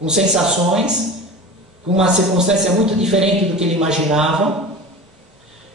com sensações, com uma circunstância muito diferente do que ele imaginava,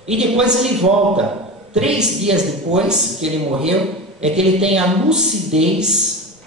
e depois ele volta. 3 dias depois que ele morreu, é que ele tem a lucidez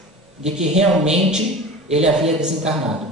de que realmente ele havia desencarnado.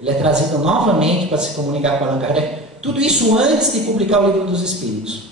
Ele é trazido novamente para se comunicar com Allan Kardec. Tudo isso antes de publicar o Livro dos Espíritos.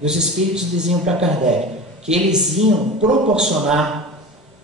E os Espíritos diziam para Kardec que eles iam proporcionar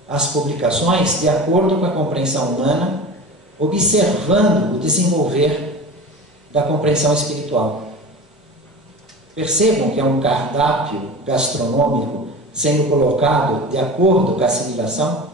as publicações de acordo com a compreensão humana, observando o desenvolver da compreensão espiritual. Percebam que é um cardápio gastronômico sendo colocado de acordo com a assimilação.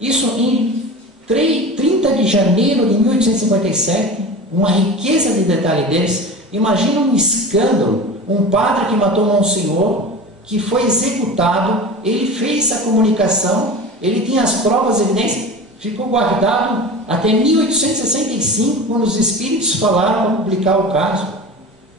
Isso em 30 de janeiro de 1857, uma riqueza de detalhe deles. Imagina um escândalo, um padre que matou um senhor que foi executado, ele fez a comunicação, ele tinha as provas, evidências, ficou guardado até 1865, quando os espíritos falaram para publicar o caso,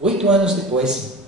8 anos depois.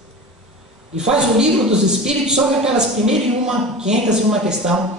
E faz o livro dos espíritos sobre aquelas 501 questão,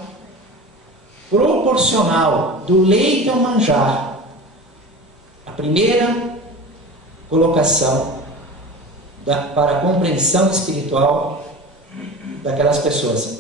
proporcional do leite ao manjar. A primeira colocação para a compreensão espiritual daquelas pessoas.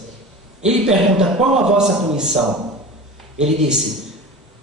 Ele pergunta: qual a vossa punição? Ele disse,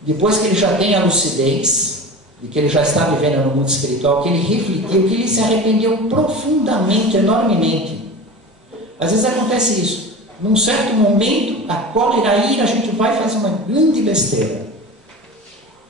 depois que ele já tem a lucidez, de que ele já está vivendo no mundo espiritual, que ele refletiu, que ele se arrependeu profundamente, enormemente. Às vezes acontece isso. Num certo momento, a cólera, a ira, a gente vai fazer uma grande besteira.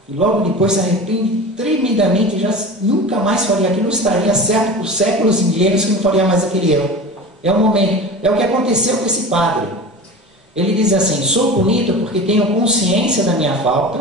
E logo depois se arrepende tremendamente, já nunca mais faria aquilo, estaria certo por séculos e milênios que não faria mais aquele erro. É o momento, é o que aconteceu com esse padre. Ele diz assim: sou punido porque tenho consciência da minha falta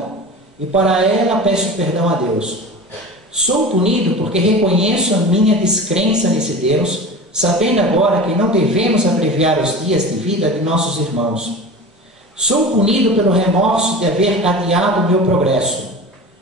e para ela peço perdão a Deus. Sou punido porque reconheço a minha descrença nesse Deus, sabendo agora que não devemos abreviar os dias de vida de nossos irmãos. Sou punido pelo remorso de haver adiado o meu progresso,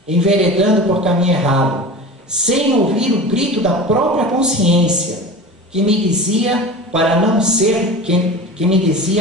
enveredando por caminho errado, sem ouvir o grito da própria consciência, que me dizia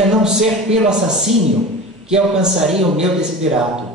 não ser pelo assassínio que alcançaria o meu desiderato.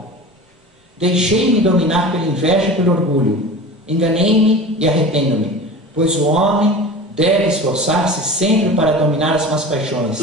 Deixei-me dominar pela inveja e pelo orgulho. Enganei-me e arrependo-me, pois o homem deve esforçar-se sempre para dominar as más paixões,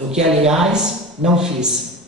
o que, aliás, não fiz.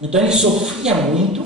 Então ele sofria muito,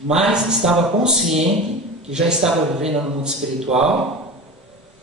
mas estava consciente que já estava vivendo no mundo espiritual,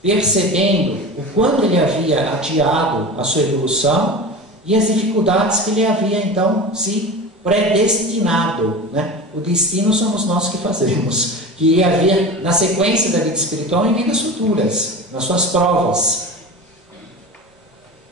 percebendo o quanto ele havia adiado a sua evolução e as dificuldades que ele havia então se predestinado, né? O destino somos nós que fazemos, que ia haver na sequência da vida espiritual em vidas futuras, nas suas provas.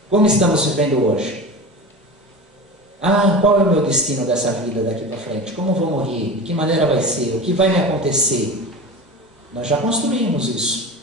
Como estamos vivendo hoje? Qual é o meu destino dessa vida daqui para frente? Como vou morrer? De que maneira vai ser? O que vai me acontecer? Nós já construímos isso.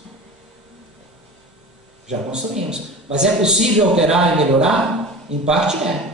Já construímos. Mas é possível alterar e melhorar? Em parte é.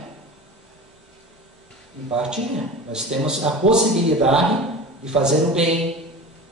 Em parte é. Nós temos a possibilidade de fazer o bem,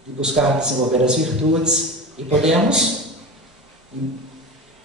de buscar desenvolver as virtudes, e podemos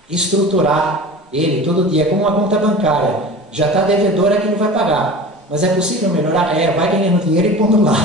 estruturar ele todo dia como uma conta bancária. Já está devedor, é que não vai pagar. Mas é possível melhorar? Vai ganhando dinheiro e pondo lá.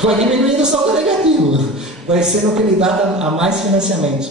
Vai diminuindo o saldo negativo. Vai sendo que ele dá a mais financiamentos.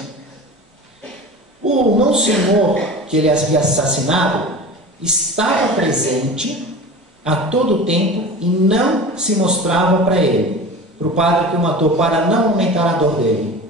O Monsenhor, que ele havia assassinado, estava presente a todo tempo e não se mostrava para ele, para o padre que o matou, para não aumentar a dor dele.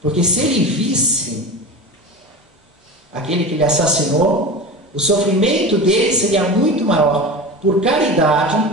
Porque se ele visse aquele que ele assassinou, o sofrimento dele seria muito maior. Por caridade,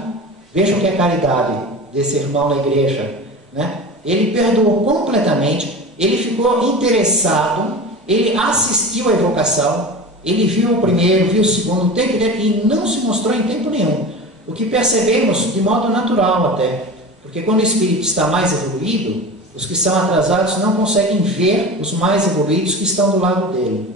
vejam o que é caridade desse irmão na igreja, né? Ele perdoou completamente, ele ficou interessado, ele assistiu à evocação, ele viu o primeiro, viu o segundo, o tempo dele, e não se mostrou em tempo nenhum. O que percebemos de modo natural até, porque quando o espírito está mais evoluído, os que são atrasados não conseguem ver os mais evoluídos que estão do lado dele.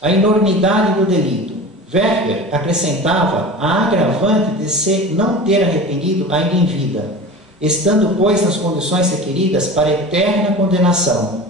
A enormidade do delito. Werber acrescentava a agravante de se não ter arrependido ainda em vida, estando, pois, nas condições requeridas para eterna condenação.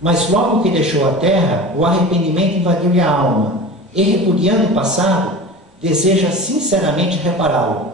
Mas logo que deixou a terra, o arrependimento invadiu-lhe a alma, e repudiando o passado, deseja sinceramente repará-lo.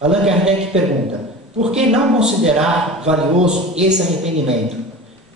Allan Kardec pergunta: por que não considerar valioso esse arrependimento?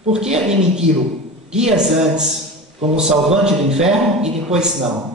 Por que admiti-lo dias antes como salvante do inferno e depois não?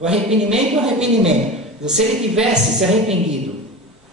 O arrependimento é o arrependimento. Se ele tivesse se arrependido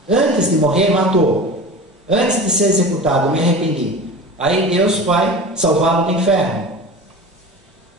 antes de morrer, matou. Antes de ser executado, me arrependi. Aí Deus vai salvá-lo do inferno.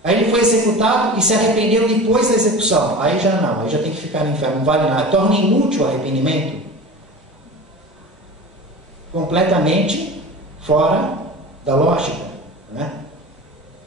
Aí ele foi executado e se arrependeu depois da execução. Aí já não, aí já tem que ficar no inferno, não vale nada. Torna inútil o arrependimento. Completamente fora da lógica, né?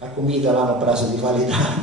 A comida lá no prazo de validade,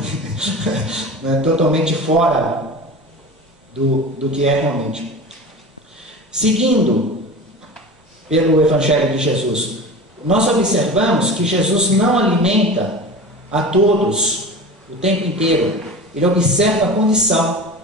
né? Totalmente fora do que é realmente. Seguindo pelo Evangelho de Jesus, nós observamos que Jesus não alimenta a todos o tempo inteiro. Ele observa a condição.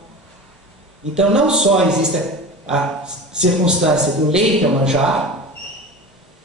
Então não só existe a circunstância do leite ao manjar,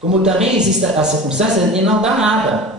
como também existe a circunstância de não dar nada.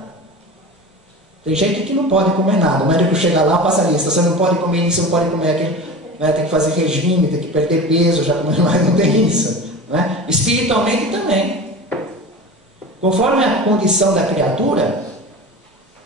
Tem gente que não pode comer nada. O médico chega lá, passa a lista: você não pode comer isso, não pode comer aquilo, né? Tem que fazer regime, tem que perder peso, já comendo mais, não tem isso, né? Espiritualmente também. Conforme a condição da criatura,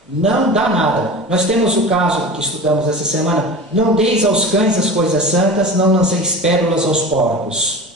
não dá nada. Nós temos o caso que estudamos essa semana: não deis aos cães as coisas santas, não lanceis pérolas aos porcos,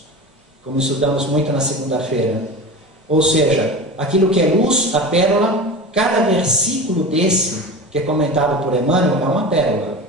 como estudamos muito na segunda-feira. Ou seja, aquilo que é luz, a pérola, cada versículo desse, que é comentado por Emmanuel, é uma pérola.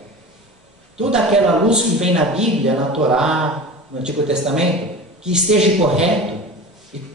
Toda aquela luz que vem na Bíblia, na Torá, no Antigo Testamento, que esteja correto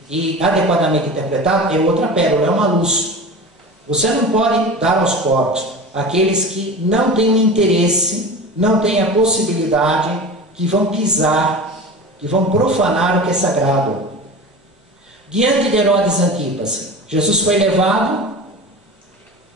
e adequadamente interpretado, é outra pérola, é uma luz. Você não pode dar aos porcos aqueles que não têm interesse, não têm a possibilidade, que vão pisar, que vão profanar o que é sagrado. Diante de Herodes Antipas, Jesus foi levado.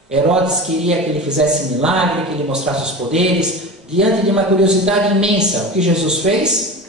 Herodes queria que ele fizesse milagre, que ele mostrasse os poderes. Diante de uma curiosidade imensa, o que Jesus fez?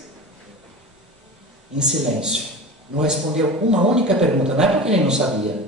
Em silêncio. Não respondeu uma única pergunta. Não é porque ele não sabia,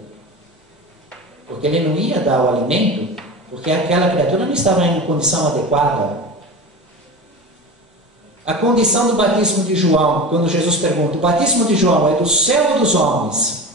porque ele não ia dar o alimento, porque aquela criatura não estava em condição adequada. A condição do batismo de João, quando Jesus pergunta: o batismo de João é do céu ou dos homens?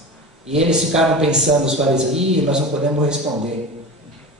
E eles ficaram pensando, os fariseus: nós não podemos responder,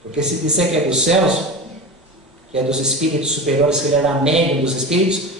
porque se disser que é dos céus, que é dos espíritos superiores, que ele era médium dos espíritos,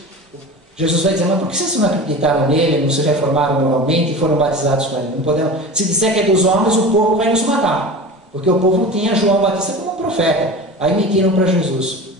Jesus vai dizer: mas por que vocês não acreditaram nele, não se reformaram moralmente e foram batizados com ele? Não podemos. Se disser que é dos homens, o povo vai nos matar, porque o povo tinha João Batista como um profeta. Aí mentiram para Jesus: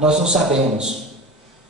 nós não sabemos.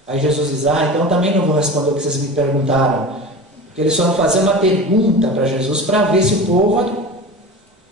Aí Jesus diz: então também não vou responder o que vocês me perguntaram, porque eles foram fazer uma pergunta para Jesus, para ver se o povo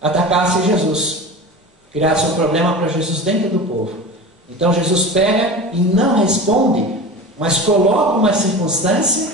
atacasse Jesus, criasse um problema para Jesus dentro do povo. Então Jesus pega e não responde, mas coloca uma circunstância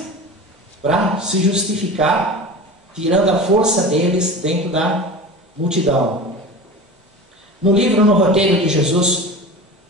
para se justificar, tirando a força deles dentro da multidão. No livro No Roteiro de Jesus,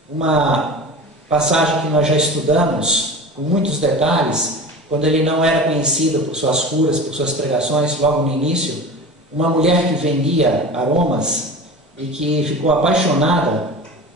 uma passagem que nós já estudamos com muitos detalhes, quando ele não era conhecido por suas curas, por suas pregações, logo no início, uma mulher que vendia aromas e que ficou apaixonada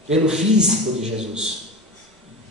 pelo físico de Jesus.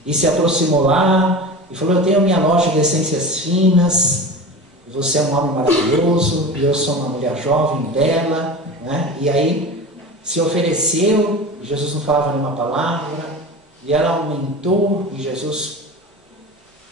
E se aproximou lá e falou: eu tenho minha loja de essências finas, você é um homem maravilhoso, e eu sou uma mulher jovem, bela, né? E aí se ofereceu, e Jesus não falava nenhuma palavra, e ela aumentou, e Jesus,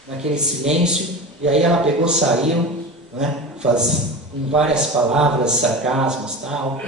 naquele silêncio, e aí ela pegou, saiu, né? Com várias palavras, sarcasmos, tal.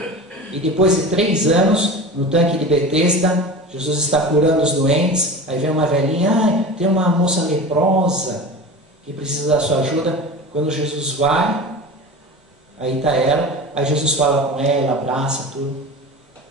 E depois de 3 anos, no tanque de Betesda, Jesus está curando os doentes. Aí vem uma velhinha: tem uma moça leprosa que precisa da sua ajuda. Quando Jesus vai, aí está ela, aí Jesus fala com ela, abraça, tudo.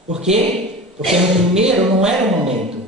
Por quê? Porque no primeiro não era o momento,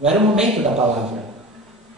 não era o momento da palavra.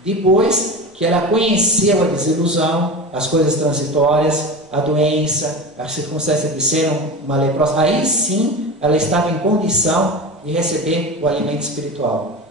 Depois que ela conheceu a desilusão, as coisas transitórias, a doença, a circunstância de ser uma leprosa, aí sim ela estava em condição de receber o alimento espiritual.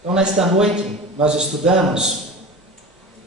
Então, nesta noite, nós estudamos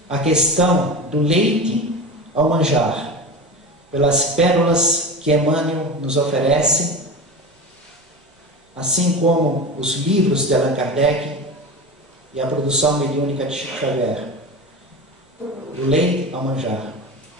a questão do leite ao manjar, pelas pérolas que Emmanuel nos oferece, assim como os livros de Allan Kardec e a produção mediúnica de Chico Xavier. Do leite ao manjar.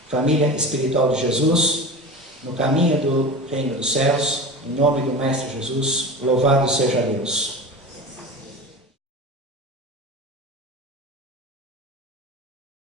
Família espiritual de Jesus, no caminho do reino dos céus, em nome do Mestre Jesus, louvado seja Deus.